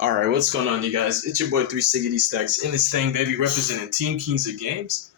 All right, what's going on, you guys? It's your boy Three Siggity Stacks in this thing, baby, representing Team Kings of Games.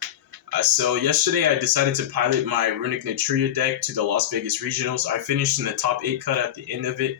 So yesterday I decided to pilot my Runick Naturia deck to the Las Vegas Regionals. I finished in the top 8 cut at the end of it.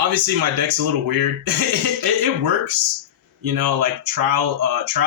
Obviously, my deck's a little weird. it works, like trial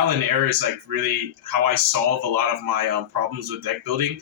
and error is like really how I solve a lot of my problems with deck building,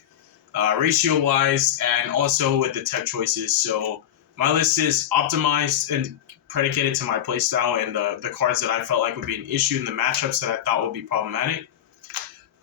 ratio wise, and also with the tech choices. So my list is optimized and predicated to my playstyle and the cards that I felt like would be an issue in the matchups that I thought would be problematic.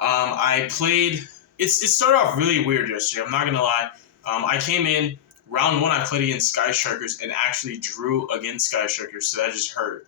I played. It started off really weird yesterday. I'm not gonna lie. I came in round one. I played against Sky Strikers and actually drew against Sky Strikers, so that just hurt.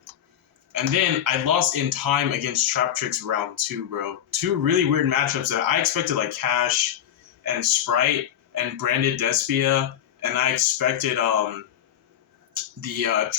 And then I lost in time against Trap Tricks round two, bro. Two really weird matchups that I expected, like Cash and Sprite and Branded Despia, and I expected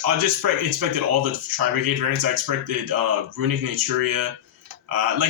I just expected all the Tri Brigade variants. I expected Runick Naturia.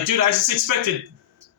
Dude, I just expected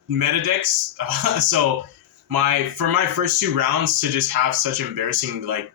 meta decks. So for my first two rounds to just have such embarrassing, like,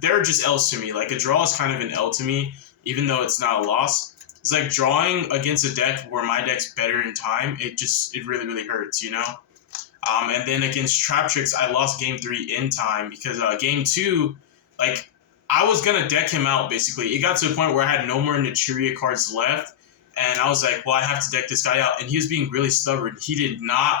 they're just L's to me. Like, a draw is kind of an L to me, even though it's not a loss. It's like drawing against a deck where my deck's better in time. It really, really hurts, And then against Trap Tricks, I lost game 3 in time because game 2, like, I was going to deck him out, basically. It got to a point where I had no more Naturia cards left, and I was like, well, I have to deck this guy out. And he was being really stubborn. He did not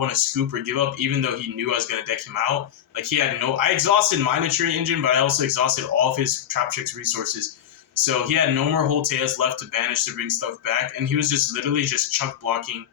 want to scoop or give up, even though he knew I was going to deck him out. Like, I exhausted my Naturia engine, but I also exhausted all of his Trap Tricks resources. So he had no more Holteas left to banish to bring stuff back, and he was just literally just chunk blocking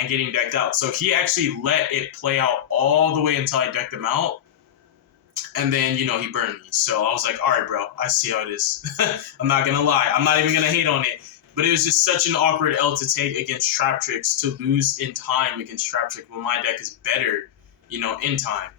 and getting decked out. So he actually let it play out all the way until I decked him out. And then, he burned me. So I was like, all right, bro, I see how it is. I'm not going to lie. I'm not even going to hate on it. But it was just such an awkward L to take against Trap Tricks, to lose in time against Trap Tricks when my deck is better, in time.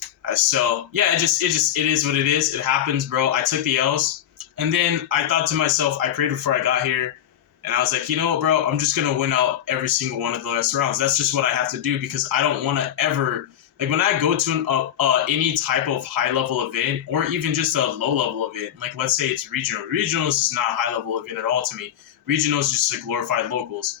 So, yeah, it is what it is. It happens, bro. I took the L's. And then I thought to myself, I prayed before I got here. And I was like, you know what, bro? I'm just going to win out every single one of the last rounds. That's just what I have to do, because I don't want to ever... Like, when I go to any type of high-level event, or even just a low-level event, like, let's say it's regional. Regionals is not a high-level event at all to me. Regionals is just a glorified locals.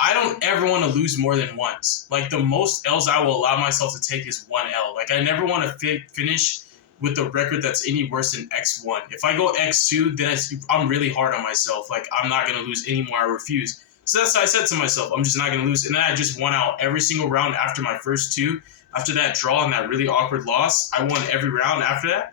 I don't ever want to lose more than once. Like, the most L's I will allow myself to take is 1 L. Like, I never want to finish with a record that's any worse than X1. If I go X2, then I'm really hard on myself. Like, I'm not going to lose anymore. I refuse. So that's what I said to myself. I'm just not going to lose. And then I just won out every single round after my first two. After that draw and that really awkward loss, I won every round after that.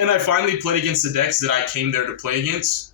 And I finally played against the decks that I came there to play against.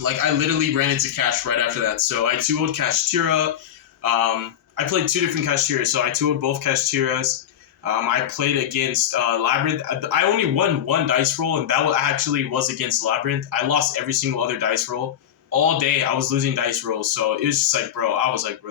Like, I literally ran into Cash right after that. So I 2-0'd Kashtira. I played 2 different Kashtiras. So I 2-0'd both Kashtiras. I played against Labyrinth. I only won 1 dice roll, and that actually was against Labyrinth. I lost every single other dice roll. All day, I was losing dice rolls. So it was just like, bro,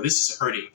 this is hurting.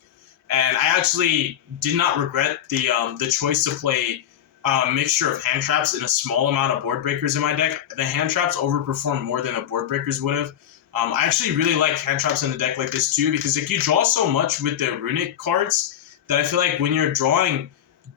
And I actually did not regret the choice to play a mixture of hand traps and a small amount of board breakers in my deck. The hand traps overperformed more than the board breakers would have. I actually really like hand traps in a deck like this too, because like, you draw so much with the Runick cards that I feel like when you're drawing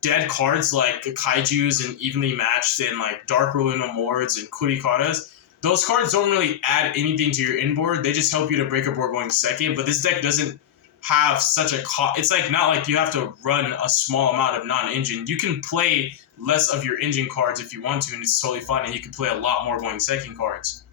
dead cards like Kaijus and evenly matched and like Dark Ruler No Mores and Kurikaras, those cards don't really add anything to your inboard. They just help you to break a board going second, but this deck doesn't have such a it's like not like you have to run a small amount of non-engine. You can play less of your engine cards if you want to, and it's totally fine, and you can play a lot more going second cards.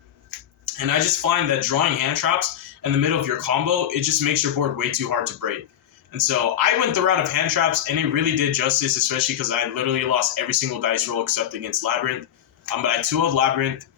And I just find that drawing hand traps in the middle of your combo, it just makes your board way too hard to break. And so I went the route of hand traps, and it really did justice, especially because I literally lost every single dice roll except against Labyrinth. But I 2-0'd Labyrinth.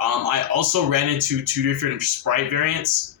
I also ran into 2 different Sprite variants.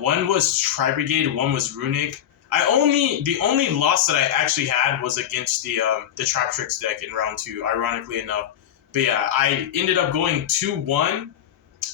One was Tri Brigade, one was Runick. The only loss that I actually had was against the Trap Tricks deck in round 2, ironically enough. But yeah, I ended up going 2-1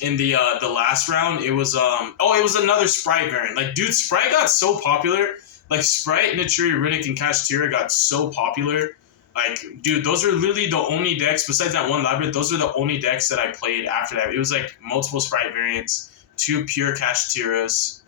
in the last round. It was it was another Sprite variant. Like, dude, Sprite got so popular. Like, Sprite, Naturia, Runick, and Kashtira got so popular. Like, dude, those are literally the only decks, besides that one Labyrinth, those are the only decks that I played after that. It was like multiple Sprite variants, 2 pure Kashtiras,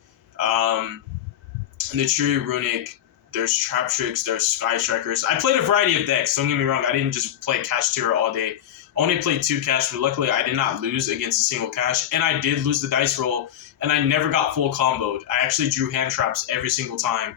Naturia, Runick, there's Trap Tricks, there's Sky Strikers. I played a variety of decks, don't get me wrong. I didn't just play Kashtira all day. Only played 2 cash, but luckily I did not lose against a single cash, and I did lose the dice roll, and I never got full comboed. I actually drew hand traps every single time.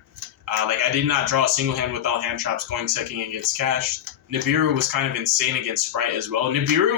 Like, I did not draw a single hand without hand traps going second against cash. Nibiru was kind of insane against Sprite as well. Nibiru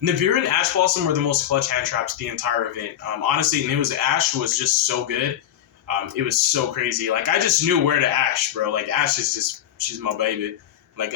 and Ash Blossom were the most clutch hand traps the entire event. Honestly, and it was Ash was just so good. It was so crazy. Like, I just knew where to Ash, bro. Like, Ash is just, she's my baby. Like,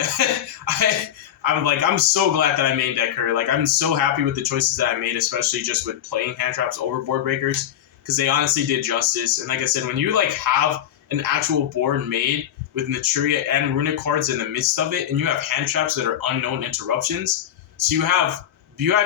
I'm so glad that I main deck her. Like, I'm so happy with the choices that I made, especially just with playing hand traps over board breakers, because they honestly did justice. And like I said, when you like have an actual board made with Naturia and Runick cards in the midst of it, and you have hand traps that are unknown interruptions, so you have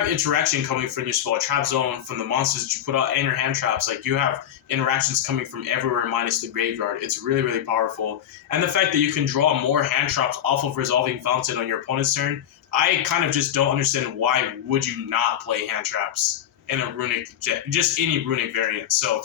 interaction coming from your spell trap zone, from the monsters that you put out, and your hand traps. Like, you have interactions coming from everywhere minus the graveyard. It's really, really powerful. And the fact that you can draw more hand traps off of Resolving Fountain on your opponent's turn, I kind of just don't understand why would you not play hand traps in a Runick, just any Runick variant. So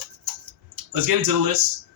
let's get into the list.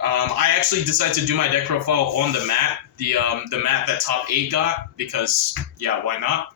I actually decided to do my deck profile on the mat, the mat that top 8 got, because, yeah, why not?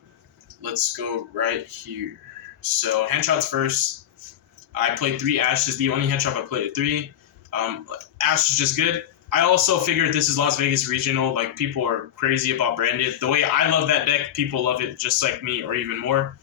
Let's go right here. So, hand shots first. I played 3 Ash. This is the only hand shot I played at 3. Ash is just good. I also figured this is Las Vegas Regional. Like, people are crazy about Branded. The way I love that deck, people love it just like me, or even more.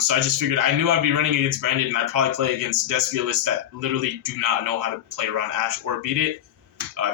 So I just figured I knew I'd be running against Branded, and I'd probably play against Despialists that literally do not know how to play around Ash or beat it.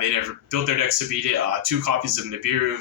They never built their decks to beat it. 2 copies of Nibiru,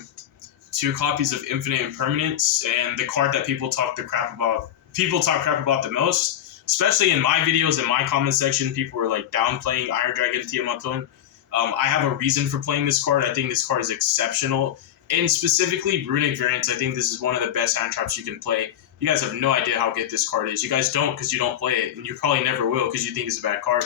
2 copies of Infinite Impermanence, and the card that people talk crap about the most, especially in my videos, in my comment section, people were like downplaying Iron Dragon Tiamatun. I have a reason for playing this card. I think this card is exceptional, and specifically Runick variants. I think this is one of the best hand traps you can play. You guys have no idea how good this card is. You guys don't, because you don't play it, and you probably never will because you think it's a bad card.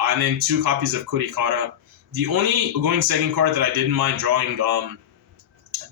And then 2 copies of Kurikara. The only going second card that I didn't mind drawing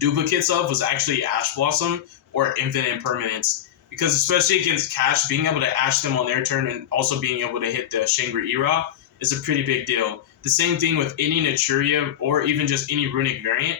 duplicates of was actually Ash Blossom or Infinite Impermanence, because especially against Cash, being able to Ash them on their turn and also being able to hit the Shangri-Ira is a pretty big deal. The same thing with any Naturia or even just any Runick variant.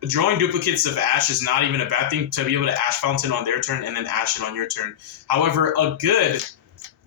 Drawing duplicates of Ash is not even a bad thing, to be able to Ash Fountain on their turn and then Ash it on your turn. However, a good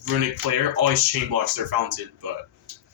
Runick player always chain blocks their Fountain, but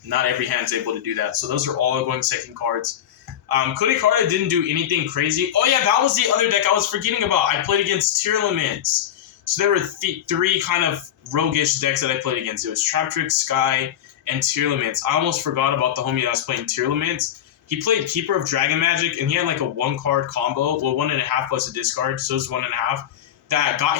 not every hand's able to do that. So those are all going second cards. Kurikara didn't do anything crazy. Oh yeah, that was the other deck I was forgetting about. I played against Tearlaments. So there were 3 kind of roguish decks that I played against. It was Traptrick, Sky, and Tearlaments. I almost forgot about the homie that was playing Tearlaments. He played Keeper of Dragon Magic, and he had like a 1-card combo, well, 1.5 plus a discard, so it was 1.5, that got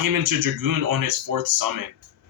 him into Dragoon on his 4th summon.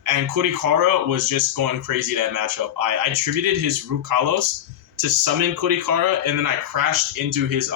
And Kurikara was just going crazy that matchup. I attributed his Rukalos to summon Kurikara, and then I crashed into his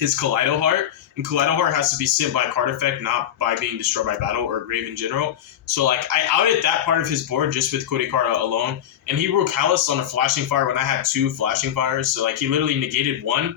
Kaleido Heart. And Kaleido Heart has to be sent by card effect, not by being destroyed by battle or grave in general. So like, I outed that part of his board just with Kurikara alone. And he Rukalos on a Flashing Fire when I had 2 Flashing Fires. So like, he literally negated 1, and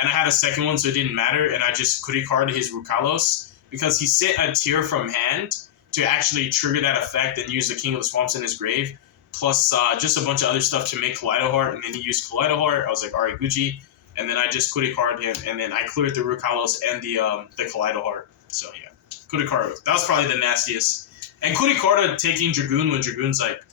I had a second one, so it didn't matter. And I just Kurikara his Rukalos because he sent a tier from hand to actually trigger that effect and use the King of the Swamps in his grave, plus just a bunch of other stuff to make Kaleido Heart, and then he used Kaleido Heart. I was like, alright, Gucci, and then I just Kurikara him, and then I cleared the Rukalos and the Kaleido Heart. So yeah, Kurikara, that was probably the nastiest. And Kurikara taking Dragoon when Dragoon's like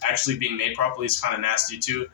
actually being made properly is kind of nasty too.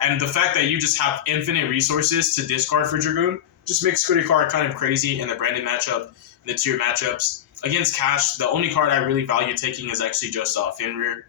And the fact that you just have infinite resources to discard for Dragoon just makes Kurikara kind of crazy in the Branded matchup, the tier matchups. Against Cash, the only card I really value taking is actually just Fenrir.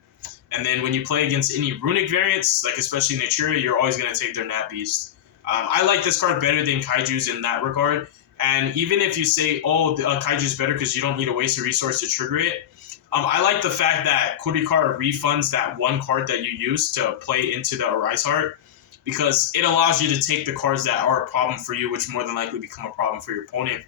And then when you play against any Runick variants, like especially Naturia, you're always going to take their Nat Beast. I like this card better than Kaiju's in that regard. And even if you say, oh, Kaiju's better because you don't need to waste a resource to trigger it, I like the fact that Kurikara refunds that 1 card that you use to play into the Arise Heart, because it allows you to take the cards that are a problem for you, which more than likely become a problem for your opponent.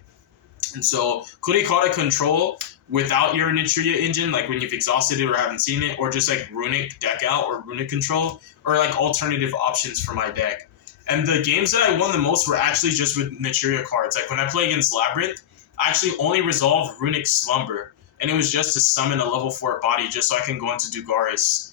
And so Kurikara control without your Naturia engine, like when you've exhausted it or haven't seen it, or just like Runick deck out or Runick control, or like alternative options for my deck. And the games that I won the most were actually just with Naturia cards. Like when I play against Labyrinth, I actually only resolved Runick Slumber, and it was just to summon a level 4 body just so I can go into Dugaris.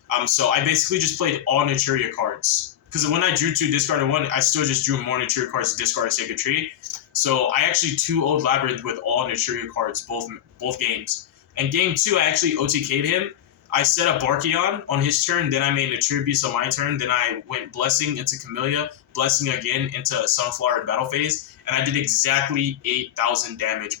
So I basically just played all Naturia cards. Because when I drew 2, discarded 1, I still just drew more Naturia cards to discard a Sacred Tree. So I actually 2-0'd Labyrinth with all Naturia cards, both games. And game 2, I actually OTK'd him. I set up Barkion on his turn, then I made Naturia Beast on my turn, then I went Blessing into Camellia, Blessing again into Sunflower in battle phase, and I did exactly 8,000 damage,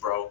bro.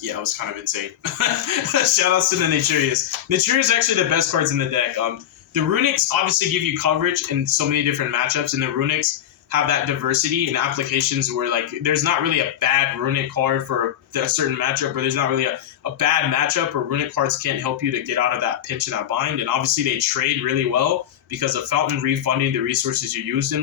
Yeah, it was kind of insane. Shoutouts to the Naturias. Naturia is actually the best cards in the deck. The Runicks obviously give you coverage in so many different matchups, and the Runicks have that diversity in applications where, like, there's not really a bad Runick card for a certain matchup, or there's not really a bad matchup where Runick cards can't help you to get out of that pinch and that bind. And obviously they trade really well because of Fountain refunding the resources you used in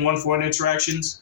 1-4 interactions.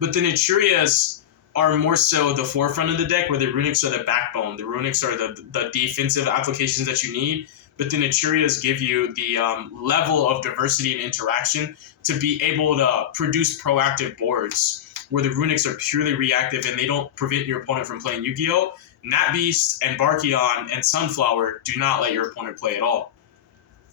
But the Naturias are more so the forefront of the deck, where the Runicks are the backbone. The Runicks are the defensive applications that you need, but the Naturias give you the level of diversity and interaction to be able to produce proactive boards, where the Runicks are purely reactive and they don't prevent your opponent from playing Yu-Gi-Oh! Nat Beast and Barkion and Sunflower do not let your opponent play at all.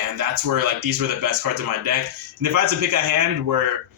And that's where, like, these were the best cards in my deck. And if I had to pick a hand where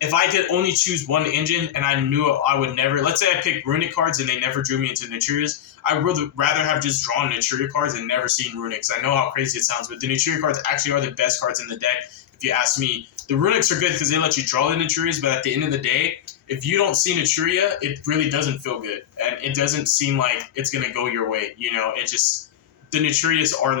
if I could only choose one engine and I knew I would never, let's say I picked Runick cards and they never drew me into Naturias, I would rather have just drawn Naturia cards and never seen Runicks. I know how crazy it sounds, but the Naturia cards actually are the best cards in the deck, if you ask me. The Runicks are good because they let you draw the Naturias, but at the end of the day, if you don't see Naturia, it really doesn't feel good. And it doesn't seem like it's going to go your way. You know, it just, the Naturias are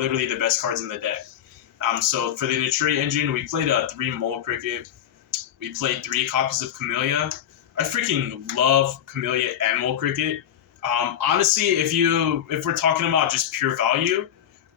literally the best cards in the deck. So for the Naturia engine, we played 3 Mole Cricket. We played 3 copies of Camellia. I freaking love Camellia and Mole Cricket. Honestly, if we're talking about just pure value,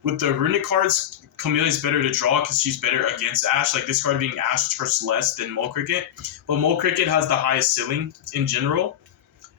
with the Runick cards, Camellia is better to draw because she's better against Ash. Like, this card being Ash hurts less than Mole Cricket. But Mole Cricket has the highest ceiling in general.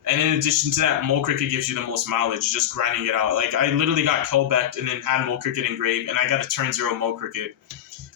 And in addition to that, Mole Cricket gives you the most mileage, just grinding it out. Like, I literally got Kelbecked and then had Mole Cricket engraved, and I got a turn 0 Mole Cricket.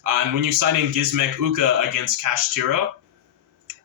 And when you sign in Gizmek Uka against Kashtira,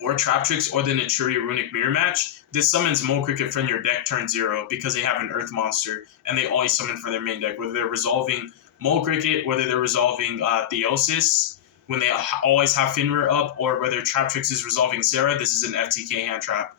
or Traptrix, or the Naturia Runick Mirror Match, this summons Mole Cricket from your deck turn 0 because they have an Earth monster, and they always summon from their main deck, whether they're resolving Mole Cricket, whether they're resolving Theosis, when they always have Finrear up, or whether Traptrix is resolving Sarah. This is an FTK hand trap.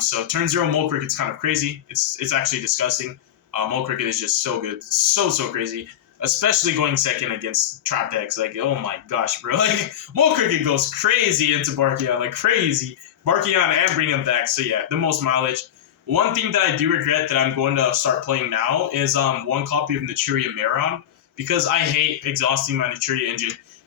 So turn 0 Mole Cricket's kind of crazy. It's actually disgusting. Mole Cricket is just so good. So crazy. Especially going second against trap decks. Like, oh my gosh, bro. Like, Mole Cricket goes crazy into Barkion. Like, crazy. Barkion and bring him back. So yeah, the most mileage. One thing that I do regret that I'm going to start playing now is 1 copy of Naturia Meron, because I hate exhausting my Naturia engine.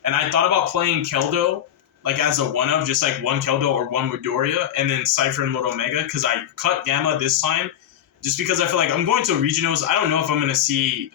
And I thought about playing Keldo, like, as a one-of, just like 1 Keldo or 1 Midoriya, and then Cypher and Lord Omega, because I cut Gamma this time, just because I feel like I'm going to regionals. I don't know if I'm going to see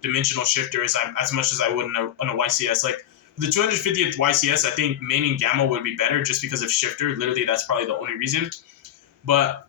Dimensional Shifter as much as I would on a YCS. Like, the 250th YCS, I think maining Gamma would be better just because of Shifter. Literally, that's probably the only reason. But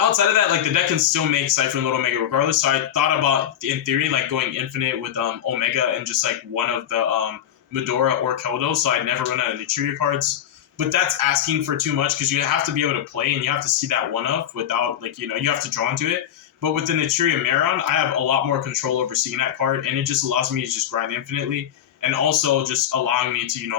outside of that, like, the deck can still make Cypher and Little Omega regardless. So I thought about, in theory, like, going infinite with Omega and just, like, one of the Medora or Keldo, so I'd never run out of Naturia cards. But that's asking for too much because you have to be able to play and you have to see that one-of without, like, you know, you have to draw into it. But with the Naturia Meron, I have a lot more control over seeing that card, and it just allows me to just grind infinitely, and also just allowing me to, you know,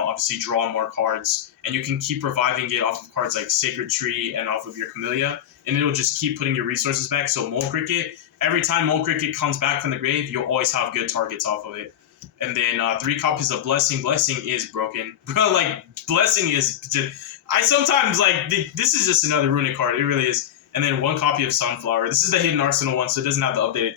obviously draw more cards. And you can keep reviving it off of cards like Sacred Tree and off of your Camellia, and it'll just keep putting your resources back. So Mole Cricket, every time Mole Cricket comes back from the grave, you'll always have good targets off of it. And then 3 copies of Blessing. Blessing is broken. Bro, like, Blessing is just... I sometimes, like, this is just another Runick card. It really is. And then 1 copy of Sunflower. This is the Hidden Arsenal one, so it doesn't have the updated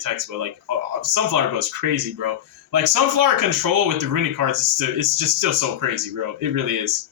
text, but, like, Sunflower goes crazy, bro. Like, Sunflower control with the Runick cards, it's just still so crazy, bro. It really is.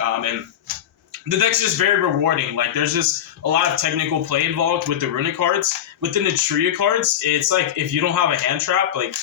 And the deck's just very rewarding. Like, there's just a lot of technical play involved with the Runick cards. With the Naturia cards, it's like, if you don't have a hand trap, like...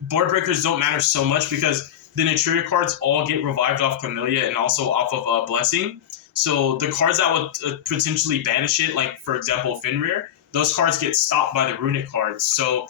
Board breakers don't matter so much because the Naturia cards all get revived off Camellia and also off of Blessing. So the cards that would potentially banish it, like, for example, Finrear, those cards get stopped by the Runick cards. So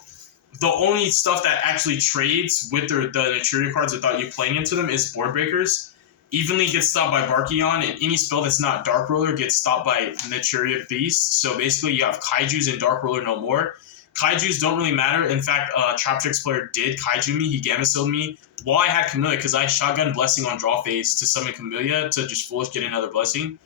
the only stuff that actually trades with the Naturia cards without you playing into them is board breakers. Evenly gets stopped by Barkion, and any spell that's not Dark Roller gets stopped by Naturia Beast. So basically you have Kaijus and Dark Roller no more. Kaijus don't really matter. In fact, Traptrix player did Kaiju me. He Gamma Sealed me while I had Camellia because I shotgun Blessing on draw phase to summon Camellia to just foolish get another Blessing.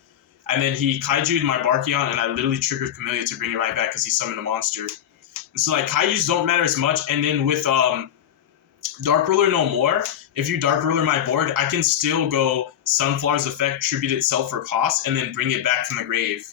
and then he kaiju'd my Barkion, and I literally triggered Camellia to bring it right back because he summoned a monster. And so like kaijus don't matter as much, and then with Dark Ruler no more, if you Dark Ruler my board, I can still go Sunflower's Effect, tribute itself for cost, and then bring it back from the grave.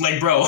Like, bro.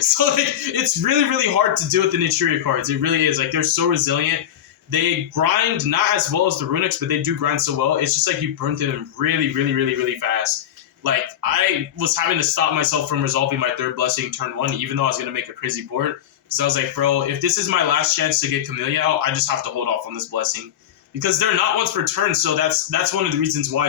So, like, it's really, really hard to do with the Naturia cards. It really is. Like, they're so resilient. They grind not as well as the Runicks, but they do grind so well. It's just like you burn through them really, really, really, really fast. Like, I was having to stop myself from resolving my third blessing turn 1, even though I was going to make a crazy board. So I was like, bro, if this is my last chance to get Camellia out, I just have to hold off on this blessing. Because they're not once per turn, so that's one of the reasons why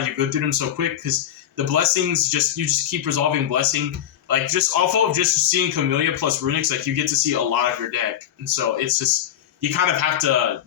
you go through them so quick, because the blessings, you just keep resolving blessing. Like, just off of just seeing Camellia plus Runicks, like, you get to see a lot of your deck. And so it's just, you kind of have to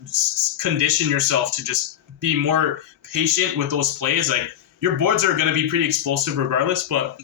condition yourself to just be more patient with those plays. Like, your boards are going to be pretty explosive regardless, but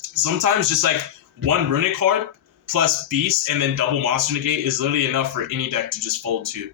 sometimes just, like, one Runick card plus Beast and then double Monster Negate is literally enough for any deck to just fold to.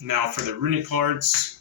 Now, for the Runick cards,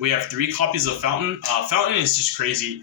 we have 3 copies of Fountain. Fountain is just crazy.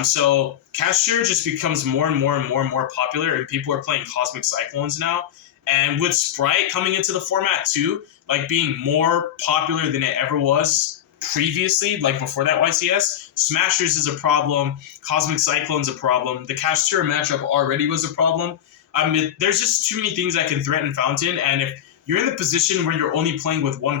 So Cashier just becomes more and more and more and more popular, and people are playing Cosmic Cyclones now. And with Sprite coming into the format too, like being more popular than it ever was previously, like before that YCS, Smashers is a problem, Cosmic Cyclone's a problem, the Cashier matchup already was a problem. I mean, there's just too many things that can threaten Fountain, and if you're in the position where you're only playing with one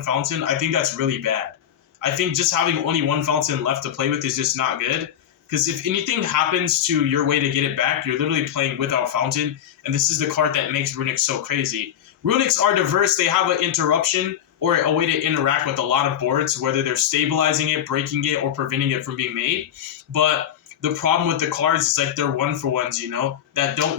Fountain, I think that's really bad. I think just having only one Fountain left to play with is just not good. Because if anything happens to your way to get it back, you're literally playing without Fountain, and this is the card that makes Runick so crazy. Runicks are diverse. They have an interruption or a way to interact with a lot of boards, whether they're stabilizing it, breaking it, or preventing it from being made. But the problem with the cards is like they're one-for-ones, you know, that don't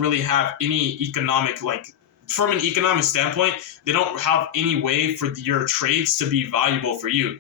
really have any economic, like, from an economic standpoint, they don't have any way for your trades to be valuable for you.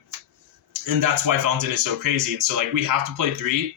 And that's why Fountain is so crazy. And so, like, we have to play 3.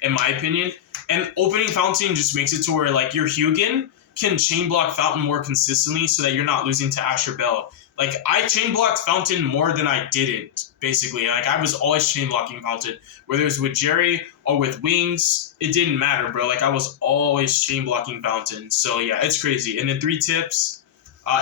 In my opinion. And opening Fountain just makes it to where, like, your Hugin can chain block Fountain more consistently so that you're not losing to Asher Bell. Like, I chain blocked Fountain more than I didn't, basically. Like, I was always chain blocking Fountain. Whether it was with Jerry or with Wings, it didn't matter, bro. Like, I was always chain blocking Fountain. So, yeah, it's crazy. And then 3 tips.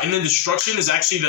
And then Destruction is actually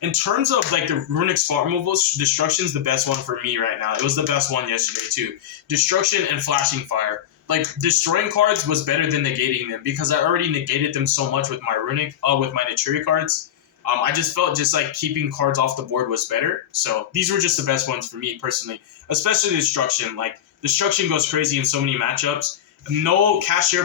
in terms of like the Runick spot removals, Destruction's the best one for me right now. It was the best one yesterday too. Destruction and Flashing Fire. Like, destroying cards was better than negating them because I already negated them so much with my Runick, with my Naturia cards. I just felt just like keeping cards off the board was better. So these were just the best ones for me personally, especially Destruction. Like, Destruction goes crazy in so many matchups. No Cashier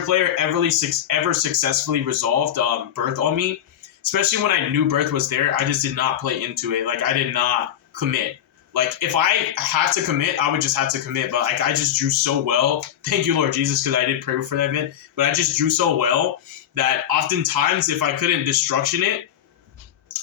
player ever successfully resolved Birth on me. Especially when I knew Birth was there, I just did not play into it. Like, I did not commit. Like, if I had to commit, I would just have to commit. But, like, I just drew so well. Thank you, Lord Jesus, because I did pray before that event. But I just drew so well that oftentimes, if I couldn't Destruction it,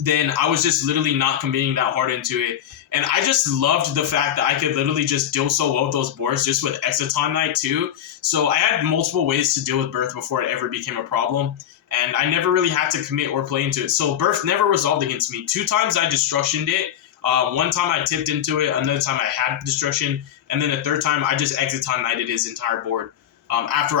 then I was just literally not committing that hard into it. And I just loved the fact that I could literally just deal so well with those boards just with Exciton Knight, too. So I had multiple ways to deal with Birth before it ever became a problem. And I never really had to commit or play into it. So Birth never resolved against me. 2 times I Destructioned it. One time I tipped into it. Another time I had Destruction. And then the third time I just Exciton Knighted his entire board. After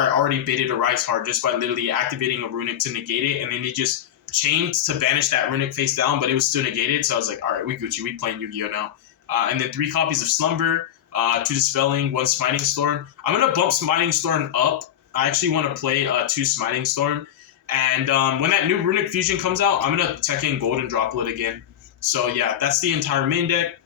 I already baited a Rice Heart just by literally activating a Runick to negate it. And then he just chained to banish that Runick face down, but it was still negated. So I was like, all right, we Gucci. We playing Yu-Gi-Oh now. And then 3 copies of Slumber, 2 Dispelling, 1 Smiting Storm. I'm going to bump Smiting Storm up. I actually want to play 2 Smiting Storm. And when that new Runick Fusion comes out, I'm going to tech in Golden Droplet again. So, yeah, that's the entire main deck.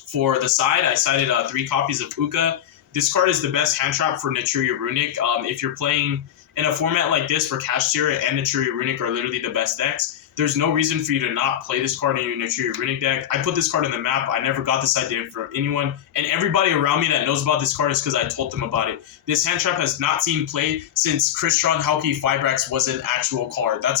For the side, I sided 3 copies of Uka. This card is the best hand trap for Naturia Runick. If you're playing in a format like this where Cashier and Naturia Runick are literally the best decks, there's no reason for you to not play this card in your Naturia Runick deck. I put this card on the map. I never got this idea from anyone. And everybody around me that knows about this card is because I told them about it. This hand trap has not seen play since Crystron Hauki Fibrax was an actual card. That's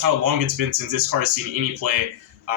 how long it's been since this card has seen any play.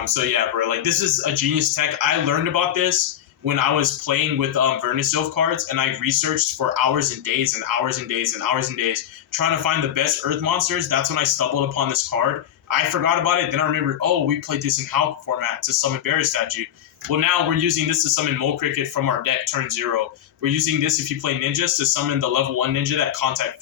So yeah, bro, like, this is a genius tech. I learned about this when I was playing with Vernisylph cards, and I researched for hours and days and hours and days and hours and days trying to find the best Earth monsters. That's when I stumbled upon this card. I forgot about it. Then I remembered, oh, we played this in Hulk format to summon Barrier Statue. Well, now we're using this to summon Mole Cricket from our deck turn 0. We're using this if you play ninjas to summon the level 1 ninja that contact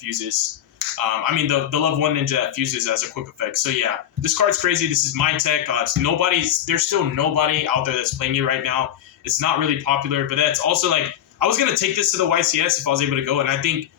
fuses. The level 1 ninja that fuses as a quick effect. So yeah, this card's crazy. This is my tech. There's still nobody out there that's playing it right now. It's not really popular, but that's also like, I was going to take this to the YCS if I was able to go, and I think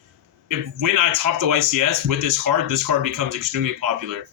when I top the YCS with this card becomes extremely popular.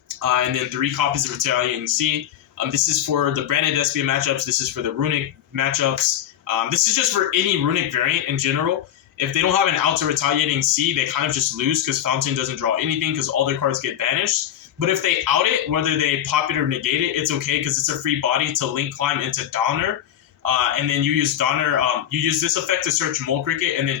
And then 3 copies of Retaliating Sea. This is for the Branded Despia matchups. This is for the Runick matchups. This is just for any Runick variant in general. If they don't have an out to Retaliating Sea, they kind of just lose because Fountain doesn't draw anything because all their cards get banished. But if they out it, whether they pop it or negate it, it's okay because it's a free body to link climb into Donner. And then you use Donner, you use this effect to search Mole Cricket and then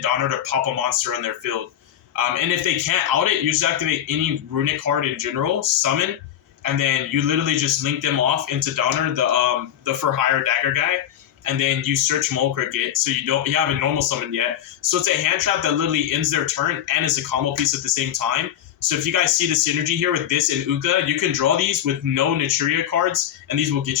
Donner to pop a monster on their field. And if they can't out it, you just activate any Runick card in general, summon, and then you literally just link them off into Donner, the for hire dagger guy, and then you search Mole Cricket, so you haven't normal summoned yet. So it's a hand trap that literally ends their turn and is a combo piece at the same time. So if you guys see the synergy here with this and Uka, you can draw these with no Naturia cards, and these will get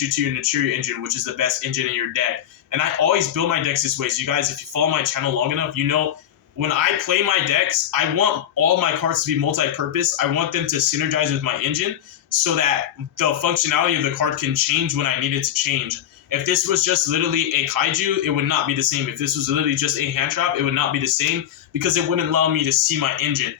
you to your Naturia engine, which is the best engine in your deck. And I always build my decks this way. So you guys, if you follow my channel long enough, you know when I play my decks, I want all my cards to be multi-purpose. I want them to synergize with my engine so that the functionality of the card can change when I need it to change. If this was just literally a kaiju, it would not be the same. If this was literally just a hand trap, it would not be the same because it wouldn't allow me to see my engine.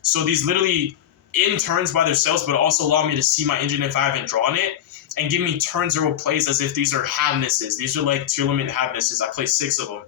So these literally end turns by themselves, but also allow me to see my engine if I haven't drawn it, and give me turn 0 plays as if these are Havnesses. These are like tier limit Havnesses. I play 6 of them.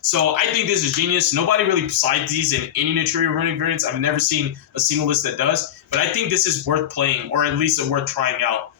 So I think this is genius. Nobody really cites these in any Naturia Runick variants. I've never seen a single list that does. But I think this is worth playing, or at least worth trying out.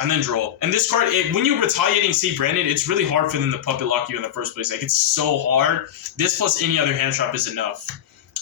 And then draw. And this card, when you're Retaliating Sea branded, it's really hard for them to puppet lock you in the first place. Like, it's so hard. This plus any other hand trap is enough.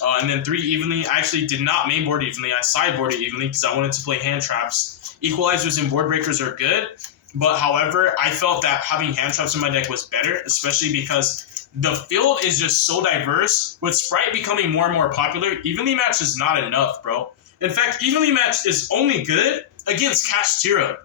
And then 3 evenly. I actually did not mainboard evenly. I sideboarded evenly because I wanted to play hand traps. Equalizers and board breakers are good. But however, I felt that having hand traps in my deck was better, especially because the field is just so diverse. With Sprite becoming more and more popular, evenly match is not enough, bro. In fact, evenly match is only good against Kashtira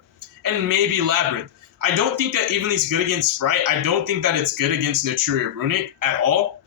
and maybe Labyrinth. I don't think that evenly is good against Sprite. I don't think that it's good against Naturia Runick at all.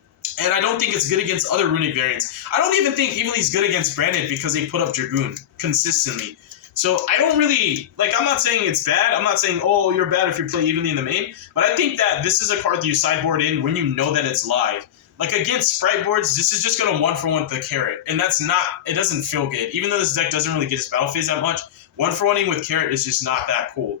And I don't think it's good against other Runick variants. I don't even think evenly is good against Branded because they put up Dragoon consistently. So I don't really, I'm not saying it's bad. I'm not saying, oh, you're bad if you play evenly in the main. But I think that this is a card that you sideboard in when you know that it's live. Like, against Sprite boards, this is just going to 1-for-1 the Carrot. And that's not, it doesn't feel good. Even though this deck doesn't really get its battle phase that much, 1-for-1ing with Carrot is just not that cool.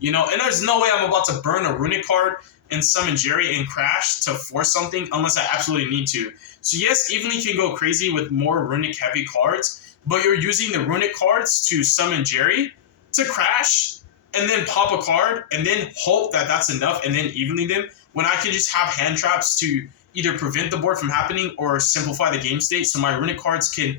You know, and there's no way I'm about to burn a Runick card and summon Jerry and Crash to force something unless I absolutely need to. So yes, evenly can go crazy with more Runick heavy cards, but you're using the Runick cards to summon Jerry, to Crash, and then pop a card, and then hope that that's enough, and then evenly them, when I can just have hand traps to either prevent the board from happening or simplify the game state so my Runick cards can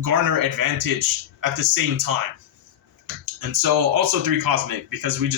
garner advantage at the same time. And so also 3 Cosmic, because we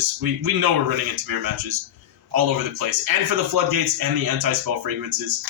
know we're running into mirror matches all over the place. And for the Floodgates and the Anti-Spell Fragrances.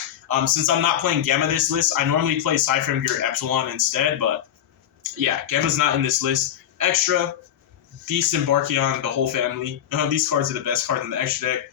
Since I'm not playing Gamma this list, I normally play Cyframe Gear Epsilon instead, but yeah, Gamma's not in this list. Extra, Beast and Barkion, the whole family. These cards are the best cards in the extra deck.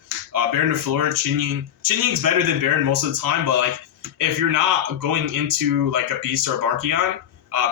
Baron de Fleur, Chin-Ying. Chin-Ying's better than Baron most of the time, but if you're not going into a Beast or a Barkion,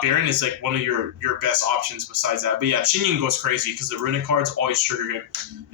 Baron is one of your best options besides that. But yeah, Chin-Ying goes crazy because the Runick cards always trigger him.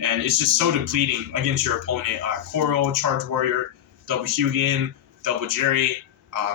And it's just so depleting against your opponent. Koro, Charge Warrior, Double Hugin, Double Jerry,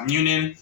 Munin,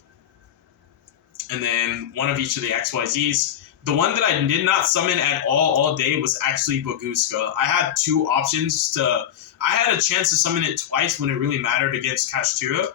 and then one of each of the XYZs. The one that I did not summon at all day was actually Baguska. I had 2 options I had a chance to summon it twice when it really mattered against Kashtira,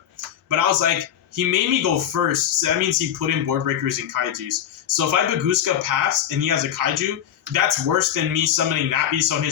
but I was like, he made me go first, so that means he put in board breakers and kaijus. So if I Baguska pass and he has a kaiju, that's worse than me summoning Nat Beast on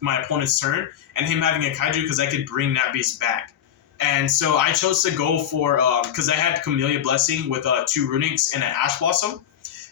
my opponent's turn and him having a kaiju because I could bring Nat Beast back. And so I chose to go for, because I had Camellia Blessing with 2 Runicks and an Ash Blossom.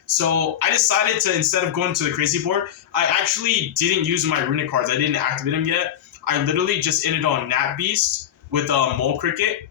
So I decided to, instead of going to the crazy board, I actually didn't use my Runick cards. I didn't activate them yet. I literally just ended on Nat Beast with Mole Cricket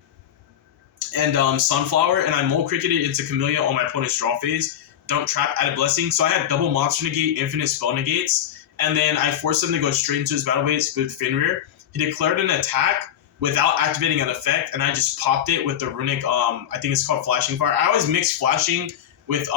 and Sunflower, and I Mole Cricketed into Camellia on my opponent's draw phase. dump trap, add a blessing. So I had double monster negate, infinite spell negates, and then I forced him to go straight into his battle base with Fenrir. He declared an attack without activating an effect, and I just popped it with the Runick, I think it's called Flashing Fire. I always mix Flashing with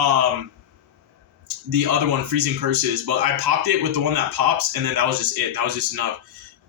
the other one, Freezing Curses, but I popped it with the one that pops, and then that was just it. That was just enough.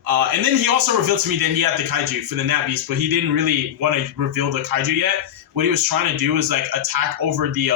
And then he also revealed to me that he had the Kaiju for the Nat Beast, but he didn't really want to reveal the Kaiju yet. What he was trying to do was like attack over the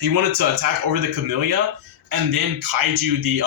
he wanted to attack over the Camellia and then Kaiju the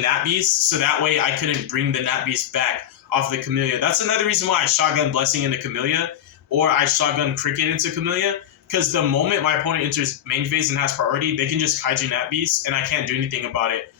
Nat Beast, so that way I couldn't bring the Nat Beast back off the Camellia. That's another reason why I shotgun Blessing into Camellia, or I shotgun Cricket into Camellia, because the moment my opponent enters main phase and has priority, they can just Kaiju Nat Beast, and I can't do anything about it.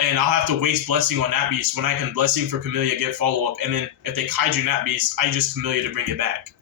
And I'll have to waste Blessing on Nat Beast when I can Blessing for Camellia, get follow-up, and then if they Kaiju Nat Beast, I just Camellia to bring it back.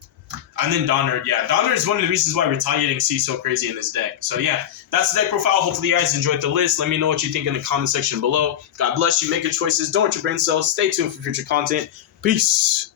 And then Donner, yeah. Donner is one of the reasons why Retaliating C is so crazy in this deck. So yeah, that's the deck profile. Hopefully you guys enjoyed the list. Let me know what you think in the comment section below. God bless you. Make your choices. Don't let your brain cells. Stay tuned for future content. Peace.